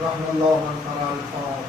رحم اللہ من قرأ القرآن.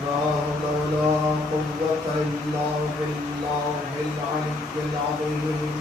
لا حول ولا قوة إلا بالله العلي العظيم.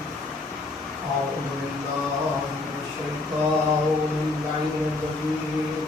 أعوذ بالله من الشيطان اللعين الرجيم.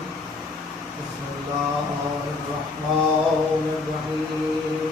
بسم الله الرحمن الرحيم.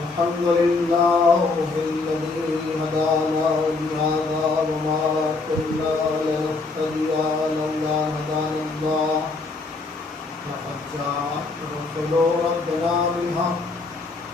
الحمد لله الذي هدانا لهذا وما كنا لنهتدي لولا هدانا الله. لقد جاءت رسل ربنا بالحق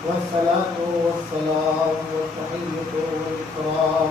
والصلاة والسلام والتحية والإكرام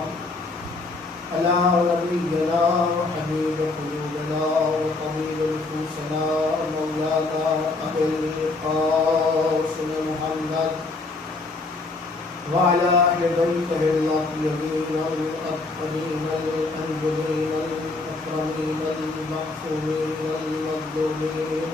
على نبينا وحبيب قلوبنا وطبيب نفوسنا مولانا أبي القاسم محمد وعلى أهل بيته الطيبين الطاهرين الأنجلين الأكرمين المعصومين المظلومين.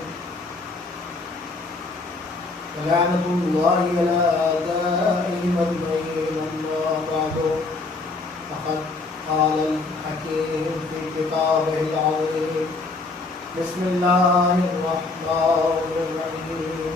لعنة الله على أعدائهم أجمعين. أما بعد فقد قال الحكيم في كتابه العظيم. بسم الله الرحمن الرحيم.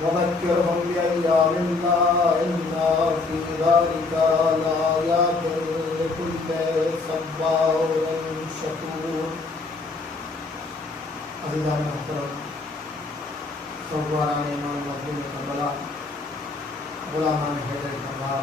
وذكرهم بأيام الله إن في ذلك لآيات لكل صبار شكور. عزیزان محترم، صواران امام مظلوم کربلا، غلامان حیدر کربلا،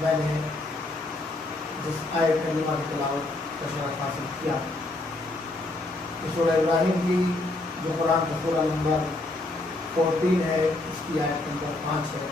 میں نے جس آیت کریمہ کی تلاوت کا شرف حاصل کیا کہ سورہ ابراہیم کی جو قرآن کا سورہ نمبر 14 ہے، اس کی آیت نمبر 5 ہے.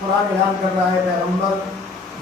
قرآن اعلان کر رہا ہے پیغمبر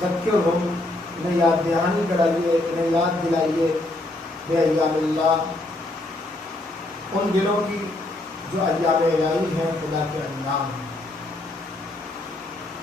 ذکرہم، انہیں یاد دہانی کرائیے، انہیں یاد دلائیے بے ایام اللہ، ان دنوں کی جو ایام الہی ہیں، خدا کے ایام ہیں.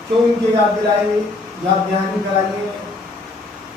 کیوں ان کی یاد دلائیے، یاد دہانی کرائیے؟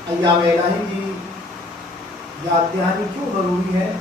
ایام الہی کی یاد دہانی کیوں ضروری ہے؟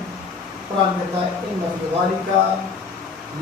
قرآن کہتا ہے ان فی ذالک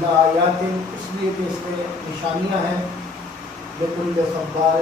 لآیات، اس لیے کہ اس میں نشانیاں ہیں لکل صبار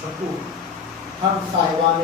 شکور، ہر صاحبان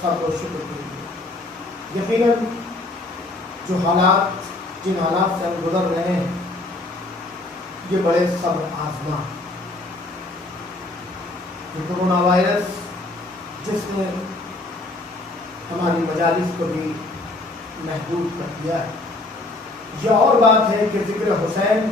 صبر و شکر کے لیے. یقیناً جو حالات، جن حالات سے ہم گزر رہے ہیں، یہ بڑے صبر آزما. یہ کورونا وائرس جس نے ہماری مجالس کو بھی محدود کر دیا ہے. یہ اور بات ہے کہ ذکر حسین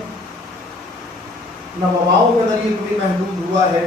نہ وباؤں کے ذریعے کبھی محدود ہوا ہے،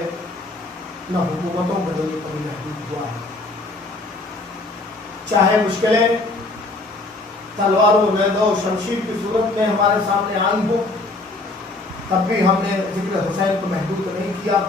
نہ حکومتوں کے ذریعے کبھی محدود ہوا ہے. چاہے مشکلیں تلوار و نیزہ و شمشیر کی صورت میں ہمارے سامنے آئی ہوں، تب بھی ہم نے ذکر حسین کو محدود نہیں کیا.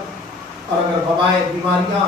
اور اگر وبائیں، بیماریاں،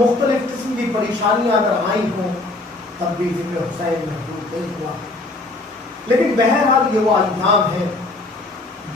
مختلف قسم کی پریشانیاں اگر آئی ہوں، تب بھی ذکر حسین محدود نہیں ہوا. لیکن بہرحال یہ وہ ایام ہیں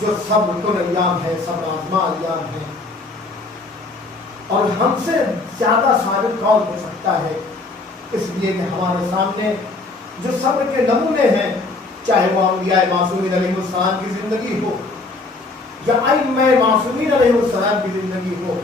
جو صبر کن ایام ہے، صبر آزما ایام ہے. اور ہم سے زیادہ ثابت کون ہو سکتا ہے؟ اس لیے کہ ہمارے سامنے جو صبر کے نمونے ہیں، چاہے وہ انبیاء معصومین علیہ السلام کی زندگی ہو، یا ائمہ معصومین علیہ السلام کی زندگی ہو،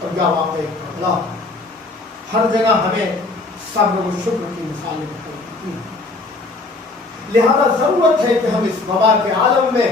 اور یا واقع کربلا، ہر جگہ ہمیں صبر و شکر کی مثالیں بتائی. لہذا ضرورت ہے کہ ہم اس وبا کے عالم میں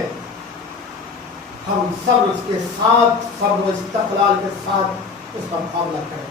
ہم صبر کے ساتھ، صبر و استقلال کے ساتھ اس کا مقابلہ کریں.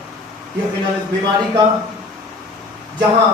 یقیناً اس بیماری کا جہاں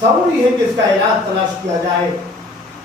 ضروری ہے کہ اس کا علاج تلاش کیا جائے،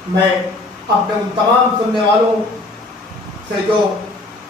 میں اپنے ان تمام سننے والوں سے جو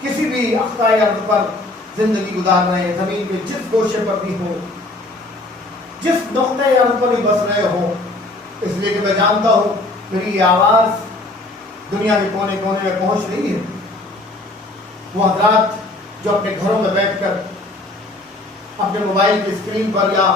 کسی بھی اقطاع ارض پر زندگی گزار رہے ہیں، زمین کے جس گوشے پر بھی ہوں، جس نقطۂ ارض پر بھی بس رہے ہوں، اس لیے کہ میں جانتا ہوں میری یہ آواز دنیا کے کونے کونے میں پہنچ رہی ہے. وہ حضرات جو اپنے گھروں میں بیٹھ کر اپنے موبائل کی اسکرین پر یا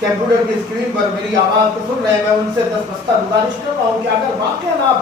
کمپیوٹر کی اسکرین پر میری آواز کو سن رہے ہیں، میں ان سے دستبستہ گزارش کر رہا ہوں کہ اگر واقعاً آپ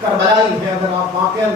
کربلائی ہیں، اگر آپ واقعاً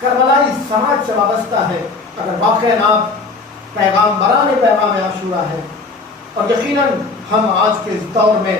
کربلائی سماج سے وابستہ ہے، اگر واقعاً آپ پیغام برانے پیغام عاشورہ ہے، اور یقیناً ہم آج کے اس دور میں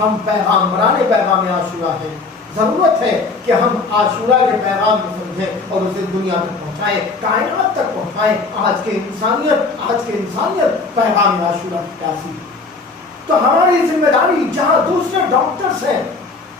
ہم پیغام برانے پیغام عاشورہ ہے. ضرورت ہے کہ ہم عاشورہ کے پیغام کو سمجھیں اور اسے دنیا تک پہنچائیں. پہنچائیں، کائنات تک پہنچائیں۔ آج کے انسانیت پیغام عاشورہ کی پیاسی۔ تو ہماری ذمہ داری، جہاں دوسرے ڈاکٹرز ہیں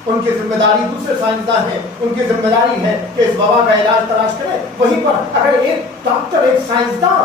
ان کی ذمہ داری، دوسرے سائنسداں ہیں ان کی ذمہ داری ہے کہ اس وبا کا علاج تلاش کریں، وہیں پر اگر ایک ڈاکٹر، ایک سائنسداں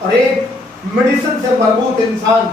اور ایک میڈیسن سے مربوط انسان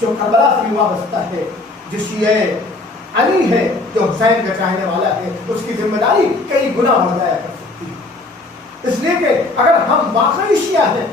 جو کربلا سے بھی وابستہ ہے، جو شیعہ علی ہے، جو حسین کا چاہنے والا ہے، اس کی ذمہ داری کئی گنا بڑھ جایا کر سکتی ہے۔ اس لیے کہ اگر ہم واقعی شیعہ ہیں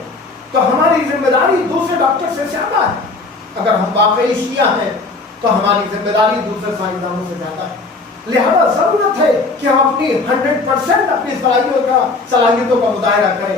تو ہماری ذمہ داری دوسرے ڈاکٹر سے زیادہ ہے، اگر ہم واقعی شیعہ ہیں تو ہماری ذمہ داری دوسرے سائنسدانوں سے زیادہ ہے۔ لہذا ضرورت ہے کہ ہم اپنی 100% اپنی صلاحیتوں کا مظاہرہ کریں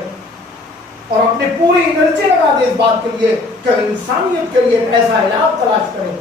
اور اپنی پوری انرجی لگا دیں اس بات کے لیے کہ انسانیت کے لیے ایک ایسا علاج تلاش کریں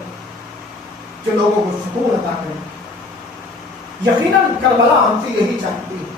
جو لوگوں کو سکون عطا کرے۔ یقیناً کربلا ہم سے یہی چاہتی ہے۔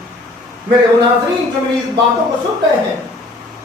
میرے وہ ناظرین جو میری اس باتوں کو سن رہے ہیں،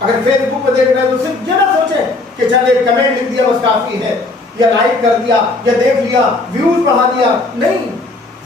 اگر فیس بک پہ دیکھ رہے ہیں تو صرف یہ نہ سوچیں کہ چل ایک کمنٹ لکھ دیا بس کافی ہے، یا لائک کر دیا، یا دیکھ لیا، ویوز بڑھا دیا۔ نہیں،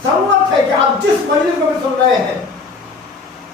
ضرورت ہے کہ آپ جس مجلس کو بھی سن رہے ہیں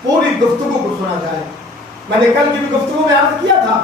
پوری گفتگو کو سنا جائے۔ میں نے کل کی بھی گفتگو میں عرض کیا تھا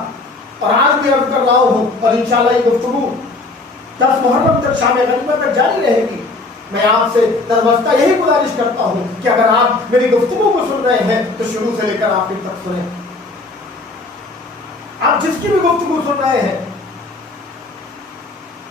اور آج بھی عرض کر رہا ہوں، اور انشاءاللہ یہ گفتگو 10 محرم تک، شام غنیمت تک جاری رہے گی۔ میں آپ سے دردمستہ یہی گزارش کرتا ہوں کہ اگر آپ میری گفتگو کو سن رہے ہیں تو شروع سے لے کر آخر تک سنیں۔ آپ جس کی بھی گفتگو سن رہے ہیں،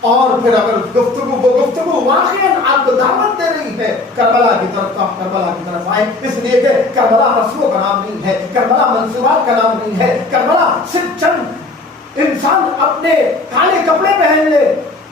اور پھر اگر گفتگو واقعاً آپ کو دعوت دے رہی ہے کربلا کی طرف، تو آپ کربلا کی طرف آئیں۔ اس لیے کہ کربلا رسموں کا نام نہیں ہے، کربلا منصوبات کا نام نہیں ہے، کربلا صرف چند انسان اپنے کالے کپڑے پہن لے،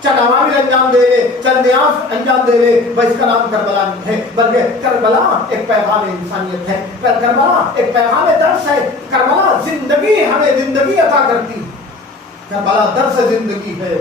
چند عوامل انجام دے لے، چند نیاز انجام دے لے، بس اس کا نام کربلا نہیں ہے، بلکہ کربلا ایک پیغام انسانیت ہے، کربلا ایک پیغام درس ہے، کربلا زندگی، ہمیں زندگی عطا کرتی، کربلا درس زندگی ہے،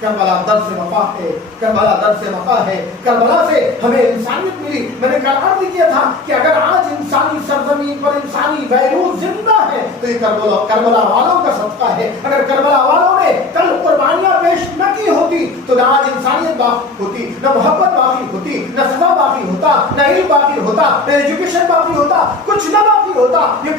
کربلا درس وفا ہے، کربلا درس وفا ہے، کربلا سے ہمیں انسانیت ملی۔ میں نے کل عرض کیا تھا کہ اگر آج انسانی سرزمین پر انسانی ویروس زندہ ہے تو یہ کربلا والوں کا صدقہ ہے۔ اگر کربلا والوں نے کل قربانیاں پیش نہ کی ہوتی تو نہ آج انسانیت باقی ہوتی، نہ محبت باقی ہوتی، نہ صفا باقی ہوتا، نہ علم باقی ہوتا، نہ ایجوکیشن باقی ہوتا، کچھ نہ باقی ہوتا۔ یہ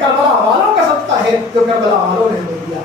کربلا والوں کا صدقہ ہے جو کربلا والوں نے ہمیں دیا۔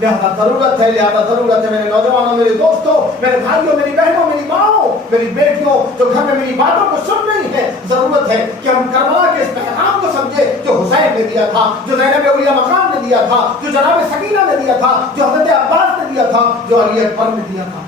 لہذا ضرورت ہے میرے نوجوانوں، میرے دوستوں، میرے بھائیوں، میری بہنوں، میری ماؤں، میری بیٹیوں جو گھر میں میری باتوں کو سن رہی ہیں، ضرورت ہے کہ ہم کربلا کے اس پیغام کو سمجھے جو حسین نے دیا تھا، جو زینب اولیاء مقام نے دیا تھا، جو جناب سکینہ نے دیا تھا، جو حضرت عباس نے دیا تھا، جو علی اکبر نے دیا تھا۔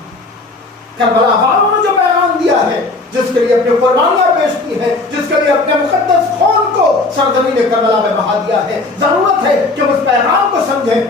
کربلا والوں نے جو پیغام دیا ہے، جس کے لیے اپنی قربانیاں پیش کی ہیں، جس کے لیے اپنے مقدس خون کو سرزمین کربلا میں بہا دیا ہے، ضرورت ہے کہ اس پیغام کو سمجھیں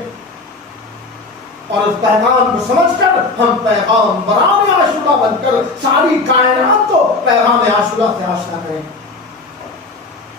اور اس پیغام کو سمجھ کر ہم پیغام برام عاشورہ بن کر ساری کائنات کو پیغام عاشورہ سے آشنا کریں۔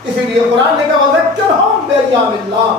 اسی لیے قرآن نے کہا وذکرہم بایام اللہ۔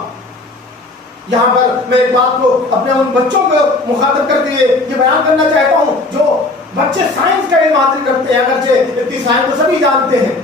یہاں پر میں ایک بات کو اپنے ان بچوں کو مخاطب کر دیے یہ بیان کرنا چاہتا ہوں جو بچے سائنس کا علم حاصل کرتے ہیں، اگرچہ اتنی سائنس تو سبھی جانتے ہیں۔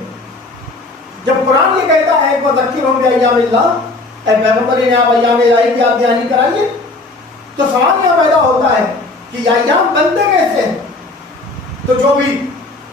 جب قرآن یہ کہتا ہے وذکرہم بایام اللہ، اے پیغمبر نے آپ ایام الہی کی یاد دہانی کرائیے، تو سوال یہ پیدا ہوتا ہے کہ یہ ایام بنتے کیسے ہیں؟ تو جو بھی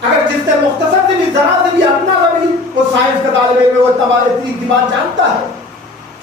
اگر جس سے مختصر سے بھی ذرا سے بھی اپنا کبھی وہ سائنس کا طالب علم وہ اتنی بات جانتا ہے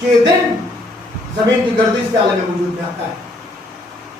کہ یہ دن زمین کی گردش کے عالم وجود میں آتا ہے۔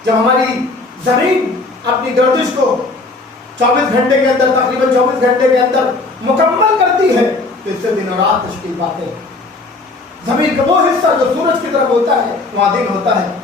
جب ہماری زمین اپنی گردش کو 24 گھنٹے کے اندر، تقریباً 24 گھنٹے کے اندر مکمل کرتی ہے تو اس سے دن اور رات تشکیل پاتے ہیں۔ زمین کا وہ حصہ جو سورج کی طرف ہوتا ہے وہاں دن ہوتا ہے،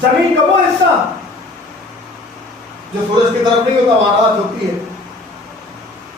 زمین کا وہ حصہ جو سورج کی طرف نہیں ہوتا وہاں رات ہوتی ہے۔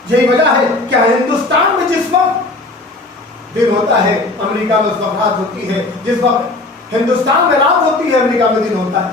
یہی وجہ ہے کہ ہندوستان میں جس وقت دن ہوتا ہے امریکہ میں اس وقت رات ہوتی ہے، جس وقت ہندوستان میں رات ہوتی ہے امریکہ میں دن ہوتا ہے،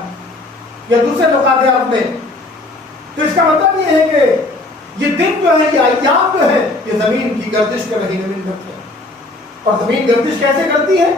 یا دوسرے نقاط عرب میں۔ تو اس کا مطلب یہ ہے کہ یہ دن جو ہے، یہ ایام جو ہے، یہ زمین کی گردش کا رہی نمین رکھتے ہیں۔ اور زمین گردش کیسے کرتی ہے؟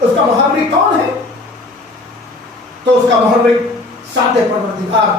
اس کا محرک کون ہے؟ تو اس کا محرک ذات پروردگار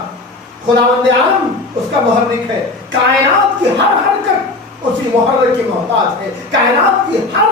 خداوند عالم اس کا محرک ہے۔ کائنات کی ہر حرکت اسی محرک کی محتاج ہے، کائنات کی ہر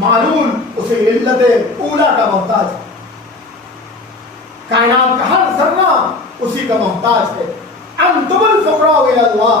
معلول اسی علت اولا کا محتاج ہے، کائنات کا ہر ذرہ اسی کا محتاج ہے۔ انتم الفقراء الی اللہ،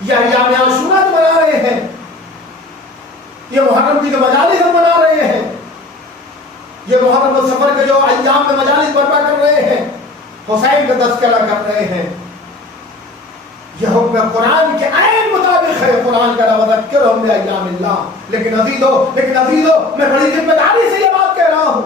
یہ ایام عاشورہ جو منا رہے ہیں، یہ محرم کی جو مجالس ہم منا رہے ہیں، یہ محرم و سفر کے جو ایام میں مجالس برپا کر رہے ہیں، حسین کا تذکرہ کر رہے ہیں، یہ حکم قرآن کے عین مطابق ہے۔ قرآن کا وذکرہم بایام اللہ۔ لیکن عزیزو میں بڑی ذمہ داری سے یہ بات کہہ رہا ہوں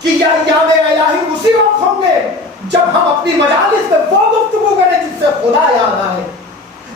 کہ یہ ایام الہی اسی وقت ہوں گے جب ہم اپنی مجالس میں وہ گفتگو کریں جس سے خدا یاد آئے۔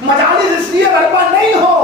مجالس اس لیے برپا نہیں ہو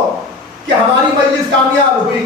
کہ ہماری مجلس کامیاب ہوئی،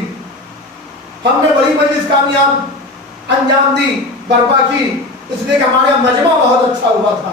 ہم نے بڑی مجلس کامیاب انجام دی، برپا کی، اس لیے کہ ہمارا مجمع بہت اچھا ہوا تھا،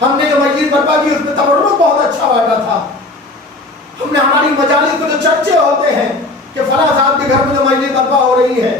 ہم نے جو مجلس برپا کی اس میں تبرک بہت اچھا بانٹا تھا، ہم نے ہماری مجالس میں جو چرچے ہوتے ہیں کہ فلاں صاحب کے گھر میں جو مجلس برپا ہو رہی ہے،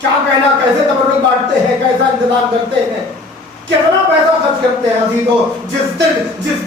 کیا کہنا، کیسے تبرک بانٹتے ہیں، کیسا انتظام کرتے ہیں، کتنا پیسہ خرچ کرتے ہیں۔ عزیزو جس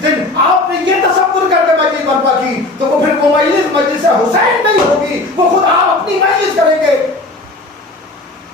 دن آپ نے یہ تصور کر کے مجلس برپا کی تو وہ پھر وہ مجلس حسین نہیں ہوگی، وہ خود آپ اپنی مجلس کریں گے۔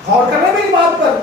غور کرنے میری بات پر،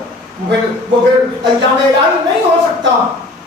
وہ پھر ایام الہی نہیں ہو سکتا۔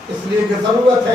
اس لیے کہ ضرورت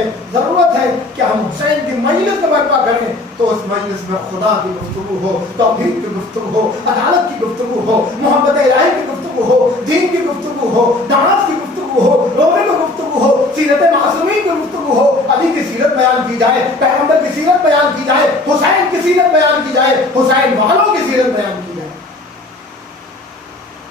ہے کہ ہم حسین کی مجلس کو برپا کریں تو اس مجلس میں خدا کی گفتگو ہو، توحید کی گفتگو ہو، عدالت کی گفتگو ہو، محبت الہی کی گفتگو ہو، دین کی گفتگو ہو، نماز کی گفتگو ہو، روزے کی گفتگو ہو، سیرت معصومین کی گفتگو ہو، علی کی سیرت بیان کی جائے، پیغمبر کی سیرت بیان کی جائے، حسین کی سیرت بیان کی جائے، حسین والوں کی سیرت بیان کی جائے،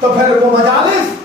تو پھر وہ مجالس،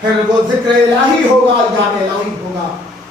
پھر وہ ذکر الہی ہوگا، ایام الہی ہوگا۔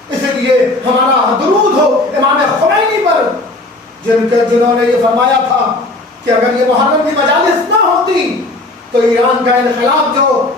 اس لیے ہمارا درود ہو امام خمینی پر، جنہوں نے یہ فرمایا تھا کہ اگر یہ محرم کی مجالس نہ ہوتی تو ایران کا انقلاب جو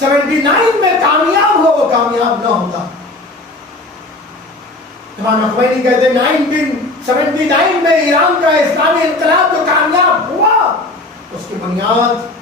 79 میں کامیاب ہو وہ کامیاب نہ ہوتا۔ امام خمینی کہتے ہیں 1979 میں ایران کا اسلامی انقلاب جو کامیاب ہوا اس کی بنیاد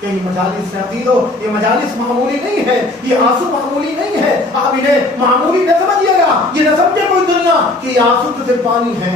کہ یہ مجالس سے عقیدو، یہ مجالس معمولی نہیں ہے، یہ آنسو معمولی نہیں ہے، آپ انہیں معمولی نہ سمجھیے گا، یہ نہ سمجھے کوئی دنیا کہ یہ آنسو تو صرف پانی ہے،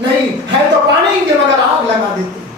نہیں ہے تو پانی کے مگر آگ لگا دیتے ہیں۔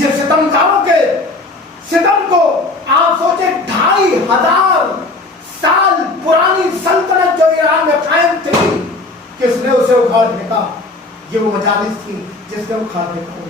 یہ ستمکاروں کے ستم کو آپ سوچیں 2500 سال پرانی سلطنت جو ایران میں قائم تھی، کس نے اسے اکھاڑ پھینکا؟ یہ وہ مجالس تھی جس نے اکھاڑ پھینکا۔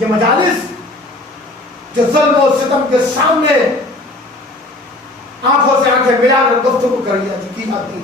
یہ مجالس جو ظلم و ستم کے سامنے آنکھوں سے آنکھیں ملا کر گفتگو کی جاتی ہے۔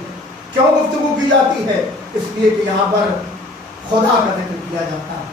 کیوں گفتگو کی جاتی ہے؟ اس لیے کہ یہاں پر خدا کا ذکر کیا جاتا ہے۔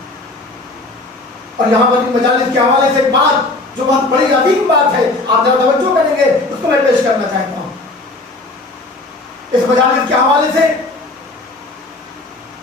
اور یہاں پر مجالس کے حوالے سے ایک بات جو بہت بڑی عظیم بات ہے، آپ ذرا توجہ کریں گے، اس کو میں پیش کرنا چاہتا ہوں۔ اس مجالس کے حوالے سے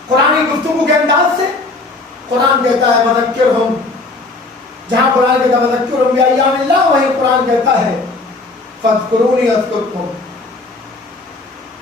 قرآنی گفتگو کے انداز سے قرآن کہتا ہے وذکرہم، جہاں قرآن کہتا ہے وذکرہم بایام اللہ، وہیں قرآن کہتا ہے فاذکرونی اذکرکم،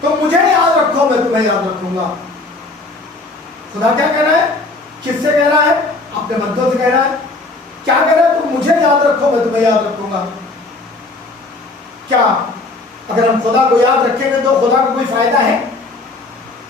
تم مجھے یاد رکھو میں تمہیں یاد رکھوں گا۔ خدا کیا کہہ رہا ہے؟ کس سے کہہ رہا ہے؟ اپنے بندوں سے کہہ رہا ہے۔ کیا کہہ رہا ہے؟ تم مجھے یاد رکھو میں تمہیں یاد رکھوں گا۔ کیا اگر ہم خدا کو یاد رکھیں گے تو خدا کو کوئی فائدہ ہے؟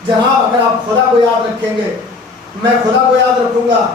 جناب اگر آپ خدا کو یاد رکھیں گے، میں خدا کو یاد رکھوں گا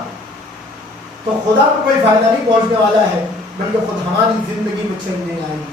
تو خدا کو کوئی فائدہ نہیں پہنچنے والا ہے، بلکہ خود ہماری زندگی میں چینج نہیں آئے گی،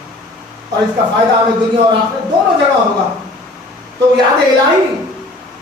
اور اس کا فائدہ ہمیں دنیا اور آخرت دونوں جگہ ہوگا۔ تو یاد الہی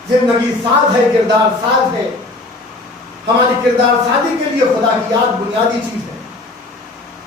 زندگی ساز ہے، کردار ساز ہے۔ ہماری کردار سازی کے لیے خدا کی یاد بنیادی چیز ہے۔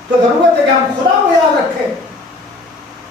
تو ضرورت ہے کہ ہم خدا کو یاد رکھیں،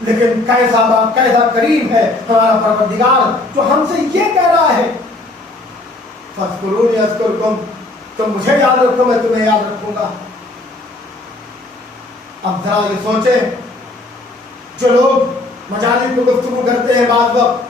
لیکن کیسا کریم ہے ہمارا پروردگار جو ہم سے یہ کہہ رہا ہے فاذکرونی اذکرکم، تم مجھے یاد رکھو میں تمہیں یاد رکھوں گا۔ اب ذرا یہ سوچیں، جو لوگ مجالس میں گفتگو کرتے ہیں بعض وقت،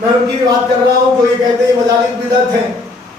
میں ان کی بھی بات کر رہا ہوں جو یہ کہتے ہیں مجالس بدعت ہیں،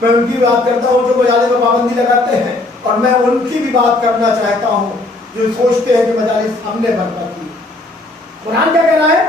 میں ان کی بھی بات کرتا ہوں جو مجالس میں پابندی لگاتے ہیں، اور میں ان کی بھی بات کرنا چاہتا ہوں جو سوچتے ہیں کہ مجالس ہم نے برپا کی۔ قرآن کیا کہہ رہا ہے؟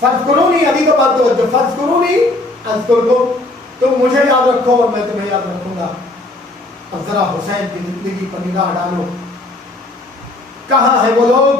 فاذکرونی، ابھی تو بات توجہ، فاذکرونی اذکرکم، تم مجھے یاد رکھو اور میں تمہیں یاد رکھوں گا۔ اب ذرا حسین کی زندگی پر نگاہ ڈالو، کہاں ہیں وہ لوگ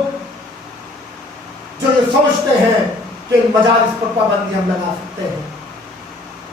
جو یہ سوچتے ہیں کہ مجالس پر پابندی ہم لگا سکتے ہیں؟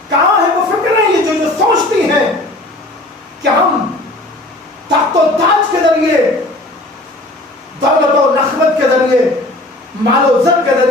کہاں ہیں وہ فکریں یہ جو سوچتی ہیں کہ ہم تخت و تاج کے ذریعے، دولت و نخوت کے ذریعے، مال و زر کے ذریعے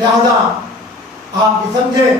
لہذا آپ یہ سمجھیں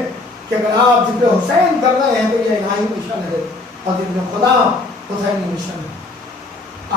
کہ اگر آپ ذکر حسین کر رہے ہیں تو یہ الہی مشن ہے اور ذکر خدا حسینی مشن ہے۔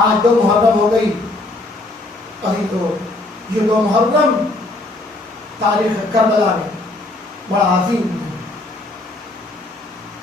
آج 2 محرم ہو گئی، ابھی تو یہ 2 محرم تاریخ کربلا میں بڑا عظیم ہے۔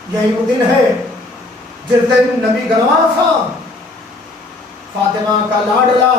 یہی وہ دن ہے جس دن نبی گنواسا فاطمہ کا لاڈلا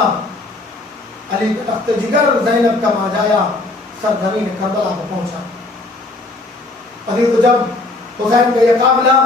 علی کا تخت جگر زینب کا ماجایا سرزمین کربلا کو پہنچا۔ ابھی تو جب حسین کا یہ قافلہ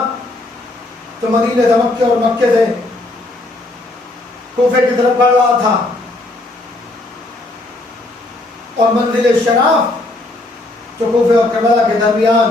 تو مدینے سے مکے اور مکے سے کوفے کی طرف بڑھ رہا تھا، اور منزل شراف جو کوفے اور کربلا کے درمیان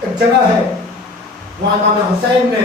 ایک جگہ ہے، وہاں امام حسین نے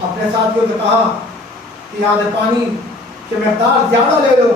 اپنے ساتھیوں سے کہا کہ یہاں سے پانی کی مقدار زیادہ لے لو،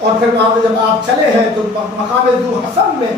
اور پھر وہاں سے جب آپ چلے ہیں تو مقام ذو حسن میں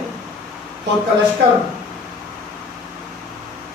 خود کا لشکر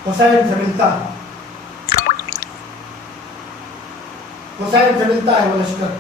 حسین سے ملتا ہے، حسین سے ملتا ہے وہ لشکر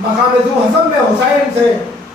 مقام ذو حسن میں حسین سے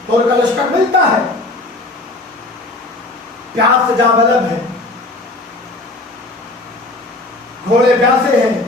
خود کا لشکر ملتا ہے۔ پیاس سے جاں بلب ہے، گھوڑے پیاسے ہیں،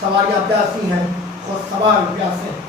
سواریاں پیاسی ہیں، خود سوار پیاسے ہیں،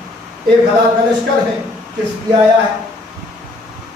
1000 کا لشکر ہے، کس لیے آیا ہے؟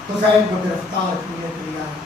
حسین کو گرفتار کرنے کے لیے آیا ہے۔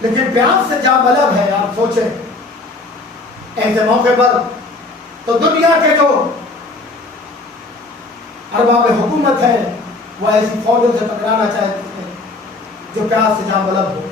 لیکن پیاس سے جاں بلب ہے۔ آپ سوچیں ایسے موقع پر تو دنیا کے جو ارباب حکومت ہے وہ ایسی فوجوں سے ٹکرانا چاہتے ہیں جو پیاس سے جاں بلب ہو،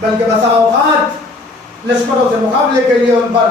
بلکہ بسا اوقات لشکروں سے مقابلے کے لیے ان پر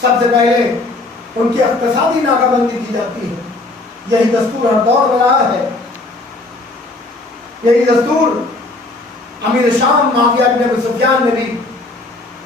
سب سے پہلے ان کی اقتصادی ناکہ بندی کی جاتی ہے۔ یہی دستور ہر دور میں رہا ہے، یہی دستور امیر شام معاویہ بن ابی سفیان نے بھی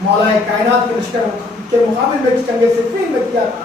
مولا کائنات کے لشکر کے مقابل میں جنگ صفین میں کیا تھا،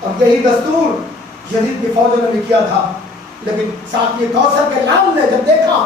اور یہی دستور یزید کی فوجوں نے بھی کیا تھا۔ لیکن ساتھ یہ کوثر کے لال نے جب دیکھا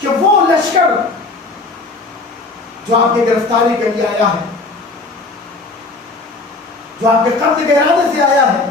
کہ وہ لشکر جو آپ کی گرفتاری کے لیے آیا ہے، جو آپ کے قتل کے ارادے سے آیا ہے،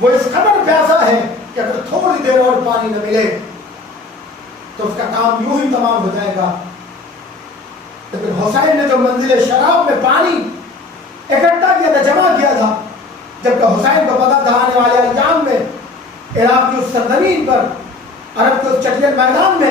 وہ اس قدر پیاسا ہے کہ اگر تھوڑی دیر اور پانی نہ ملے تو اس کا کام یوں ہی تمام ہو جائے گا۔ لیکن حسین نے جو منزل شراب میں پانی اکٹھا کیا تھا، جمع کیا تھا، جبکہ حسین کو پتا تھا آنے والے ایام میں عراق کی اس سرزمین پر، عرب کے اس چٹیل میدان میں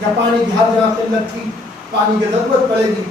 جب پانی کی ہر جگہ قلت تھی، پانی کی ضرورت پڑے گی،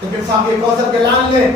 لیکن ساقی کوثر کے لال نے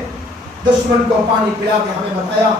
دشمن کو پانی پلا کے ہمیں بتایا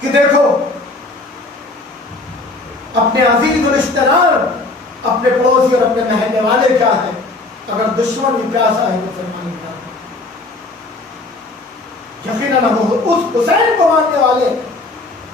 کہ دیکھو اپنے عزیز الاشترار، اپنے پڑوسی اور اپنے محلے والے کیا ہے، اگر دشمن بھی پیاسا ہے تو پھر پانی پلا۔ یقیناً اس حسین کو ماننے والے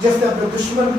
جس نے اپنے دشمن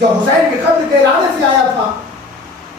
جو حسین کے قتل کے ارادے سے آیا تھا،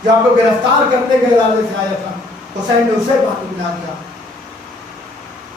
جو آپ کو گرفتار کرنے کے ارادے سے آیا تھا، حسین نے اسے پانی پلا دیا۔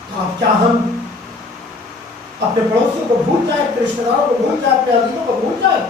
تو اب کیا ہم اپنے پڑوسیوں کو بھول جائیں، اپنے رشتہ داروں کو بھول جائیں، اپنے عزیزوں کو بھول جائیں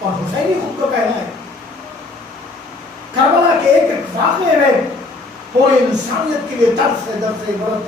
اور حسینی خود کو کہنا ہے؟ کربلا کے ایک ایک واقعے میں پوری انسانیت کے لیے درس ہے، درس عبرت۔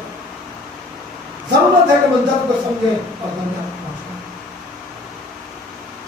ضرورت ہے کہ ہم درد کو سمجھیں اور دنیا کو پہنچائیں۔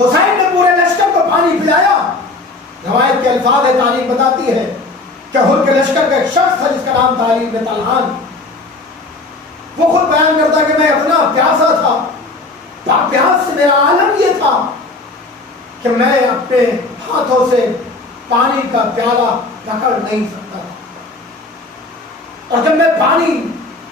حسین نے پورے لشکر کو پانی پلایا۔ روایت کے الفاظ ہے، تاریخ بتاتی ہے کہ حر کے لشکر کا ایک شخص تھا جس کا نام تھا علی بن طلحان، وہ خود بیان کرتا کہ میں اتنا پیاسا تھا، پیاس سے میرا عالم یہ تھا کہ میں اپنے ہاتھوں سے پانی کا پیالہ پکڑ نہیں سکتا تھا، اور جب میں پانی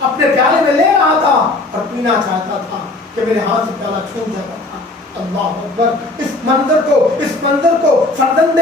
اپنے پیالے میں لے رہا تھا اور پینا چاہتا تھا کہ میرے ہاتھ سے پیالہ چھوٹ جاتا تھا۔ اللہ اکبر! اس منظر کو فرزند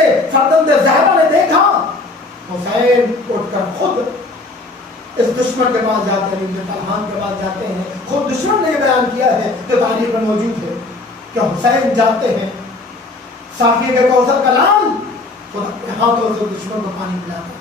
زہرا نے دیکھا۔ حسین اٹھ کر خود اس دشمن کے پاس جاتے ہیں، جو طلحان کے پاس جاتے ہیں۔ خود دشمن نے یہ بیان کیا ہے جو تاریخ میں موجود ہے کہ حسین جاتے ہیں، ساقی کے کوثر کا لال خود اپنے ہاتھوں سے دشمن کو پانی پلاتے ہیں،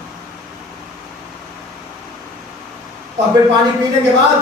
اور پھر پانی پینے کے بعد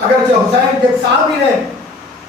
اگرچہ حسین کے صحابی نے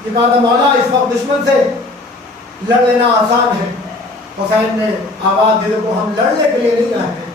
یہ کہا تھا مولا اس وقت دشمن سے لڑ لینا آسان ہے، حسین نے آواز دی کو ہم لڑنے کے لیے نہیں آئے ہیں،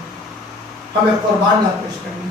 ہمیں قربانیاں پیش کرنی۔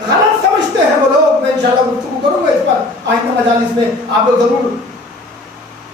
غلط سمجھتے ہیں وہ لوگ، میں انشاءاللہ گفتگو کروں گا اس پر آئندہ مجالس میں، آپ لوگ ضرور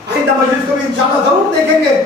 آئندہ مجلس کو بھی انشاءاللہ ضرور دیکھیں گے،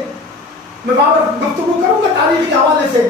میں وہاں پر گفتگو کروں گا تاریخی حوالے سے۔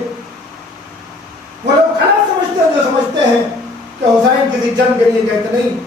وہ لوگ غلط سمجھتے ہیں جو سمجھتے ہیں کہ حسین کسی جنگ کے لیے گئے تھے، نہیں،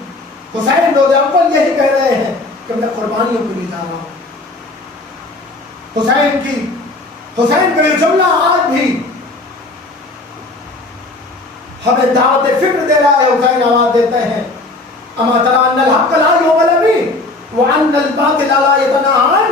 حسین روز اول یہی کہہ رہے ہیں کہ میں قربانیوں کے لیے جا رہا ہوں۔ حسین کا یہ جملہ آج بھی ہمیں دعوت فکر دے رہا ہے۔ حسین آواز دیتے ہیں اما تری ان الحق لا یغلب وان الباطل لا يتناهى،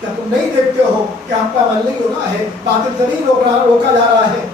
کیا تم نہیں دیکھتے ہو کہ حق کا عمل نہیں ہو رہا ہے، باطل سے نہیں روکا جا رہا ہے۔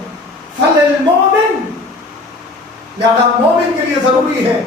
فللمؤمن، لہذا مومن کے لیے ضروری ہے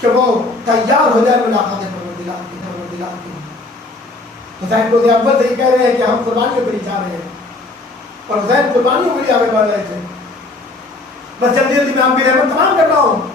کہ وہ تیار ہو جائے ملاقات پروردگار کی۔ حسین روز اول سے ہی کہہ رہے ہیں کہ ہم قربانیوں کے لیے جا رہے ہیں، اور حسین قربانیوں کے لیے آگے بڑھ رہے تھے۔ بس جلدی جلدی میں آپ کی رحمت تمام کر رہا ہوں۔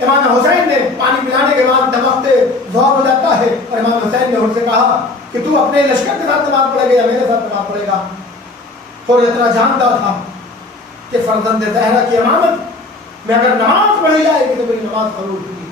امام حسین نے پانی پلانے کے بعد جب وقت ظہر ہو جاتا ہے، اور امام حسین نے ان سے کہا کہ تو اپنے لشکر کے ساتھ نماز پڑھے گا یا میرے ساتھ نماز پڑھے گا؟ اور اتنا جانتا تھا کہ فرزند زہرا کی امامت میں اگر نماز پڑھی جائے گی تو میری نماز قبول ہوگی،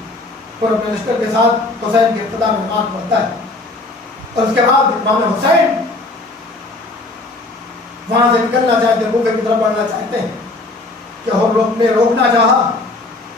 اور اپنے لشکر کے ساتھ حسین کے ابتدا میں نماز پڑھتا ہے۔ اور اس کے بعد امام حسین وہاں سے نکلنا چاہتے ہیں، کوفے کی طرف بڑھنا چاہتے ہیں کہ روکنا چاہا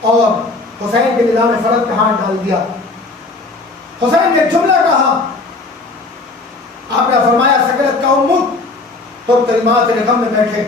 اور حسین کے نظام فرض پہ ہاتھ ڈال دیا۔ حسین نے جملہ کہا، آپ نے فرمایا سکرت کا امت، اور کلمات رقم میں بیٹھے۔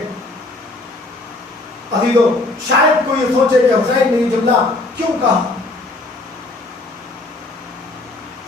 عزیزو، شاید کوئی یہ سوچے کہ حسین نے یہ جملہ کیوں کہا۔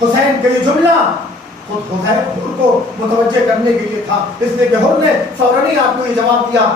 حسین کا یہ جملہ خود حسین کو متوجہ کرنے کے لیے تھا، اس لیے کہ حر نے فوراً ہی آپ کو یہ جواب دیا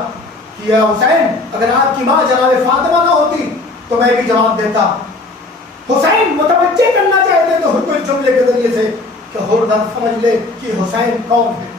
کہ یا حسین، اگر آپ کی ماں جناب فاطمہ نہ ہوتی تو میں بھی جواب دیتا۔ حسین متوجہ کرنا چاہتے تو حر کو اس جملے کے ذریعے سے کہ حر سمجھ لے کہ حسین کون ہے۔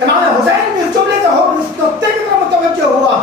امام حسین نے اس جملے سے حر اس نقطے کی طرف متوجہ ہوا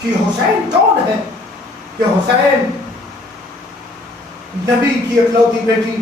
کہ حسین کون ہے، کہ حسین نبی کی اکلوتی بیٹی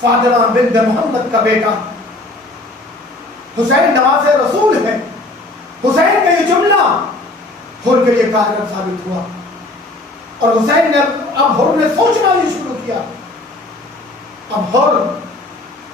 فاطمہ بنت محمد کا بیٹا، حسین نواز رسول ہے۔ حسین کا یہ جملہ حر کے لیے کارگر ثابت ہوا، اور حسین نے اب حر نے سوچنا ہی شروع کیا۔ اب حر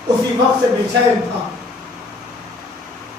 اسی وقت سے بے چین تھا۔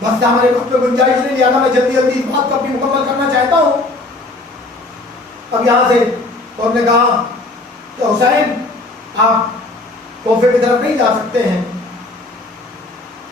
بس ہمارے وقت میں گنجائش نہیں لیا تھا، میں جلدی جلدی اس بات کو اپنی مکمل کرنا چاہتا ہوں۔ اب یہاں سے حر نے کہا کہ حسین، آپ کوفے کی طرف نہیں جا سکتے ہیں،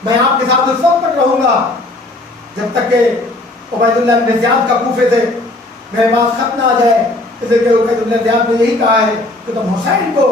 میں آپ کے ساتھ اس وقت تک رہوں گا جب تک کہ عبید اللہ بن زیاد کا کوفے سے میرے پاس خط نہ آ جائے۔ اس لیے کہ عبید اللہ زیاد نے یہی کہا ہے کہ تم حسین کو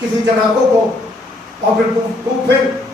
کسی جنابوں کو، اور پھر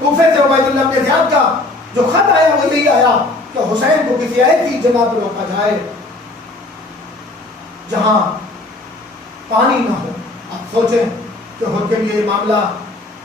کوفے سے عبید اللہ بن زیاد کا جو خط آیا وہ یہی آیا کہ حسین کو کسی ایسی جگہ پر روکا جائے جہاں پانی نہ ہو۔ آپ سوچیں کہ حر کے لیے یہ معاملہ،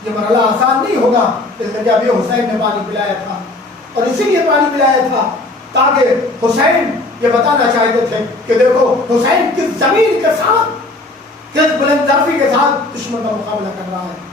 یہ مرحلہ آسان نہیں ہوگا، اس لیے کہ ابھی حسین نے پانی پلایا تھا، اور اسی لیے پانی پلایا تھا تاکہ حسین یہ بتانا چاہتے تھے کہ دیکھو حسین کس زمین کے ساتھ، کس بلند ظرفی کے ساتھ دشمن کا مقابلہ کر رہا ہے۔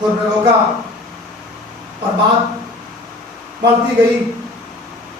حر نے روکا اور بات بڑھتی گئی،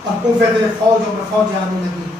اور کوفے سے فوجوں میں فوجیں آنے لگی۔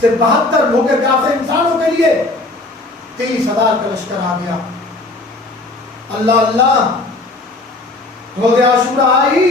صرف 72 بھوکے پیاسے انسانوں کے لیے 30,000 کا لشکر آ گیا۔ اللہ اللہ، روز عاشورہ آئی،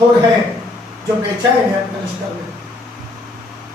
حر ہے جو بے چین ہے اپنے لشکر میں۔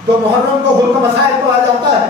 2 محرم کو حر کا مسائل پڑھا جاتا ہے،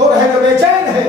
حر ہے جو بے چین ہے۔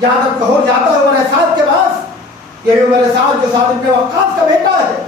جہاں تک حر جاتا ہے عمر سعد کے پاس، یہ عمر سعد جو سعد بن وقاص کا بیٹا ہے۔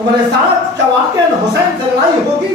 عمر سعد کا واقعاً حسین سے لڑائی ہوگی،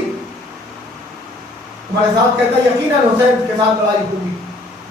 عمر سعد کہتا ہے یقیناً حسین کے ساتھ لڑائی ہوگی،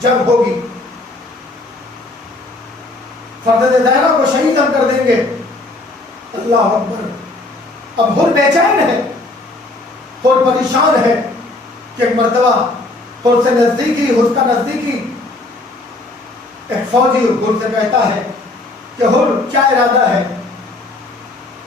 جنگ ہوگی، فرزند زہرا کو شہید ہم کر دیں گے۔ اللہ اکبر۔ اب حر بے چین ہے، حر پریشان ہے کہ ایک مرتبہ حر سے نزدیکی، حر کا نزدیکی ایک فوجی حر سے کہتا ہے کہ حر کیا ارادہ ہے،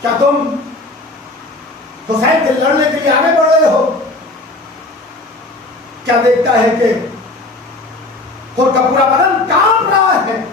کیا تم حسین سے لڑنے کے لیے آگے بڑھ رہے ہو؟ کیا دیکھتا ہے کہ حر کا پورا بدن کانپ رہا ہے،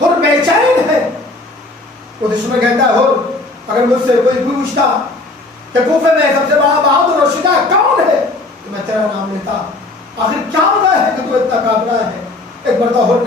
حر بے چین ہے۔ وہ دشمن کہتا ہے حر، اگر مجھ سے کوئی پوچھتا کہ کوفے میں سب سے بڑا بہادر اور شجاع کون ہے تو میں تیرا نام لیتا، آخر کیا وجہ ہے کہ تو اتنا کابرا ہے؟ ایک مرتبہ حر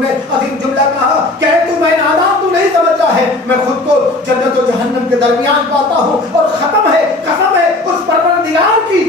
نے عظیم جملہ کہا کہ تو میں نادان تو نہیں سمجھتا ہے، میں خود کو جنت و جہنم کے درمیان پاتا ہوں، اور ختم ہے قسم ہے اس پروردگار کی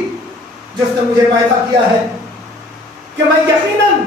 جس نے مجھے پیدا کیا ہے کہ میں یقیناً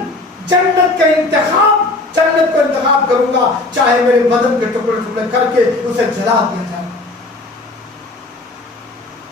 جنت کا انتخاب کروں گا، چاہے میرے بدن کے ٹکڑے ٹکڑے کر کے اسے جلا دیا جائے۔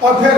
اور پھر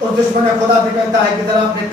اس دشمن خدا بھی کہتا ہے کہ ذرا اپنے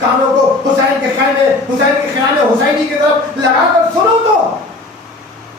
کانوں کو حسین کے خیمے حسینی کی طرف لگا کر سنو تو۔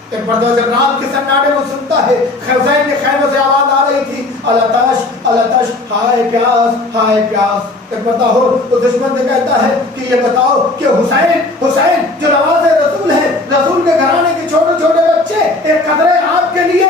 ایک مرتبہ جب رات کے سناٹے میں سنتا ہے حسین کے خیمے سے آواز آ رہی تھی، الاتش ہائے پیاس۔ ایک مرتبہ اس دشمن سے کہتا ہے کہ یہ بتاؤ کہ حسین جو نواز رسول ہے، رسول کے گھرانے کے چھوٹے چھوٹے بچے ایک قطرے آپ کے لیے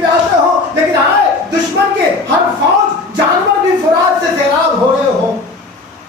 پیاسے ہوں، لیکن ہائے دشمن کے ہر فوج جانور بھی فرات سے سیراب ہو رہے ہوں،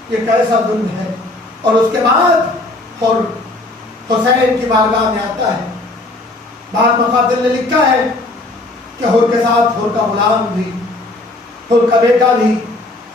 یہ کیسا ظلم ہے۔ اور اس کے بعد اور حسین کی بارگاہ میں آتا ہے۔ بعض مقاتل نے لکھا ہے کہ حر کے ساتھ حر کا غلام بھی، حر کا بیٹا بھی،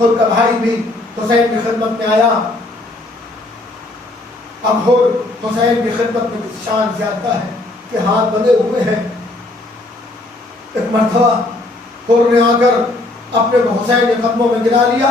حر کا بھائی بھی حسین کی خدمت میں آیا۔ اب حر حسین کی خدمت میں شان زیادہ ہے کہ ہاتھ بندھے ہوئے ہیں۔ ایک مرتبہ حر نے آ کر اپنے کو حسین کے قدموں میں گرا لیا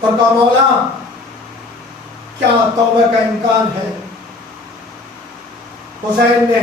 اور کہا مولا کیا توبہ کا امکان ہے؟ حسین نے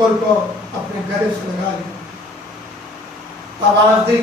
حر کو اپنے گھر سے لگا لیا، آواز دی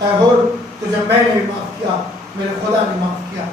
اے حر تجھے میں نے معاف کیا، میرے خدا نے معاف کیا۔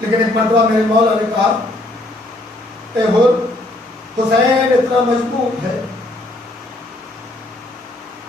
لیکن ایک مرتبہ میرے مولا نے کہا اے حر حسین اتنا مجبور ہے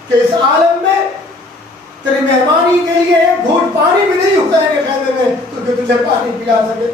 کہ اس عالم میں تیری مہمانی کے لیے ایک گھونٹ پانی بھی نہیں حسین کے خیمے میں کیونکہ تجھے پانی پلا سکے۔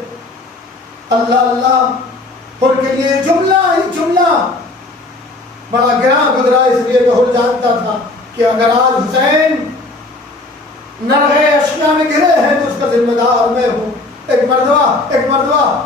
اللہ حر کے لیے جملہ بڑا گراں گزرا، اس لیے کہ حر جانتا تھا کہ اگر آج حسین نرغے اشیاء میں گرے ہیں تو اس کا ذمہ دار میں ہوں۔ ایک مرتبہ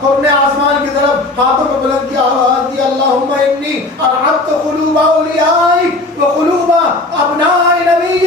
حر نے آسمان کی طرف ہاتھوں کو بلند کیا، آواز دی اللہم انی ارعبت قلوب اولیائی و قلوب ابناء نبیک،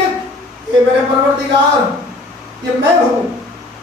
یہ میرے پروردگار یہ میں ہوں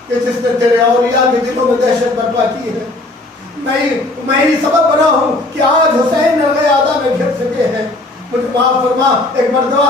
کہ جس نے تیرے اولیاء کے دلوں میں دہشت برپا کی ہے، میں ہی سبب بنا ہوں کہ آج حسین نرغے آدھا میں گھر سکے ہیں، مجھے معاف فرما۔ ایک مرتبہ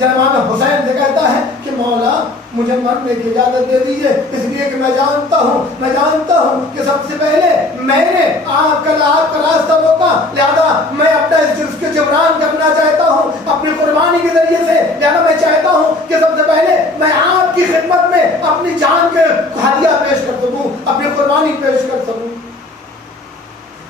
جناب حسین سے کہتا ہے کہ مولا مجھے مرنے کی اجازت دے دیجیے، اس لیے کہ میں جانتا ہوں کہ سب سے پہلے میں نے آپ کا راستہ روکا، لہذا میں اپنا اس جرم کے جبران کرنا چاہتا ہوں اپنی قربانی کے ذریعے سے، لہذا میں چاہتا ہوں کہ سب سے پہلے میں آپ کی خدمت میں اپنی جان کے ہدیہ پیش کر سکوں، اپنی قربانی پیش کر سکوں۔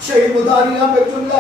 شہید مداری یہاں پر جملہ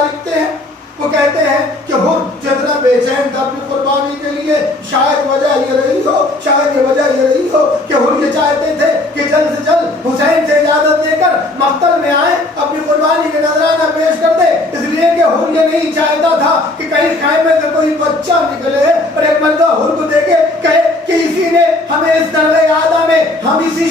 لکھتے ہیں، وہ کہتے ہیں کہ حر جتنا بے چین تھا اپنی قربانی کے لیے، شاید یہ وجہ یہ رہی ہو کہ حر یہ چاہتے تھے کہ جلد سے جلد حسین سے اجازت لے کر مقتل میں آئے، اپنی قربانی کا نذرانہ پیش کر دے، اس لیے کہ حر یہ نہیں چاہتا تھا کہ کہیں خیمے سے کوئی بچہ نکلے اور ایک مرتبہ حر کو دیکھے کہے کہ اسی نے ہمیں اس نرغے آدھا میں، ہم اسی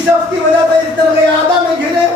شخص کی وجہ سے اس نرغے آدھا میں گھرے۔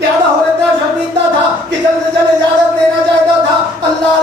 لہذا حر اتنا شرمندہ تھا کہ جلد سے جلد اجازت لینا چاہتا تھا۔ اللہ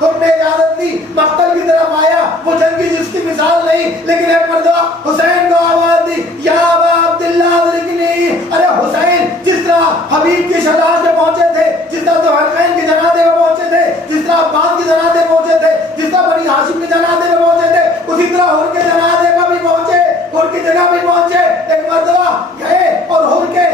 حر نے اجازت دی، مقتل کی طرف آیا، وہ جنگی جس کی مثال نہیں، لیکن ایک مرتبہ حسین کو آواز دی یا ابا عبداللہ ادرکنی، ارے حسین جس طرح حبیب کی شہادت میں پہنچے تھے، جس طرح ذوالفقارین کے جنازے میں پہنچے تھے، جس طرح عباس کے جنازے میں پہنچے تھے، جس طرح بنی ہاشم کے جنازے میں پہنچے تھے، اسی طرح حر کے جنازے میں بھی پہنچے، حر کی جگہ بھی پہنچے۔ ایک مرتبہ گئے اور حر کے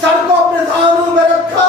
سر کو اپنے دھانوں میں رکھا،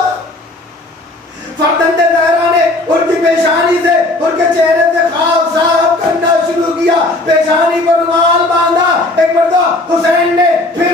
فرزند زہرا نے ان کی پیشانی سے، ان کے چہرے سے خواب صاف کرنا شروع کیا، پیشانی پر رومال باندھا۔ ایک مرتبہ حسین نے پھر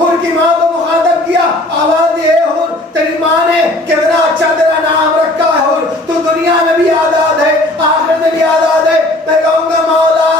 حر کی ماں کو مخاطب کیا، آواز دی اے حر تیری ماں نے کتنا اچھا تیرا نام رکھا ہے حر، تو دنیا میں بھی آزاد ہے، آخرت میں بھی آزاد ہے۔ میں کہوں گا مولا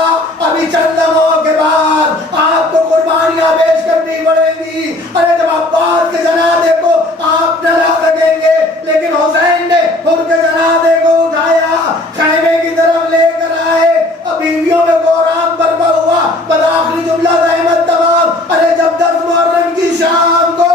ابھی چند لمحوں کے بعد آپ کو قربانیاں پیش کرنی پڑیں گی، ارے جب عباس کے جنازے کو آپ نہ لا سکیں گے، لیکن حسین نے حر کے جنازے کو اٹھایا، خیمے کی طرف لے کر آئے، بیویوں میں غورام برپا ہوا، بدآخری جملہ زحمت تمام۔ ارے جب 10 محرم کی شام کو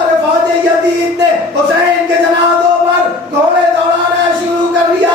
ارے فوج یزید نے حسین کے جنازوں پر گھوڑے دوڑانا شروع کر دیا،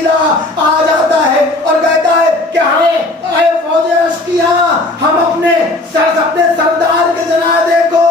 قبیلہ آ جاتا ہے اور کہتا ہے کہ اے فوج اشقیا، ہم اپنے سردار کے جنازے کو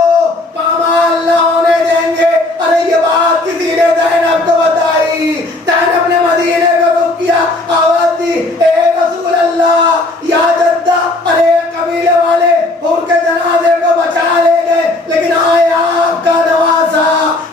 پامال نہ ہونے دیں گے۔ ارے یہ بات کسی نے زینب کو بتائی، زینب نے مدینے کو رخ کیا، آواز دی اے رسول اللہ یا جدہ، ارے قبیلے والے حور کے جنازے کو بچا لے گئے، لیکن آئے آپ کا نواسا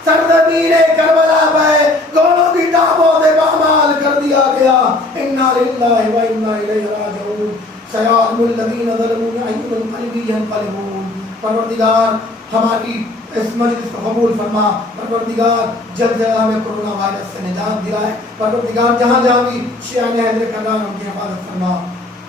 سرزمین کربلا پہ گھوڑوں کی ٹانگوں سے پامال کر دیا گیا۔ انا للہ و انا الیہ راجعون۔ سیعلم الذین ظلموا ای القلب ینقلبون۔ پروردگار ہماری اس مجلس کو قبول فرما، پروردگار جلد ہمیں کورونا وائرس سے نجات دلائے، پروردگار جہاں جہاں بھی شیعہ حیدر کرار ان کی حفاظت فرما۔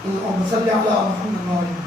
اللہم صلی علی محمد و علی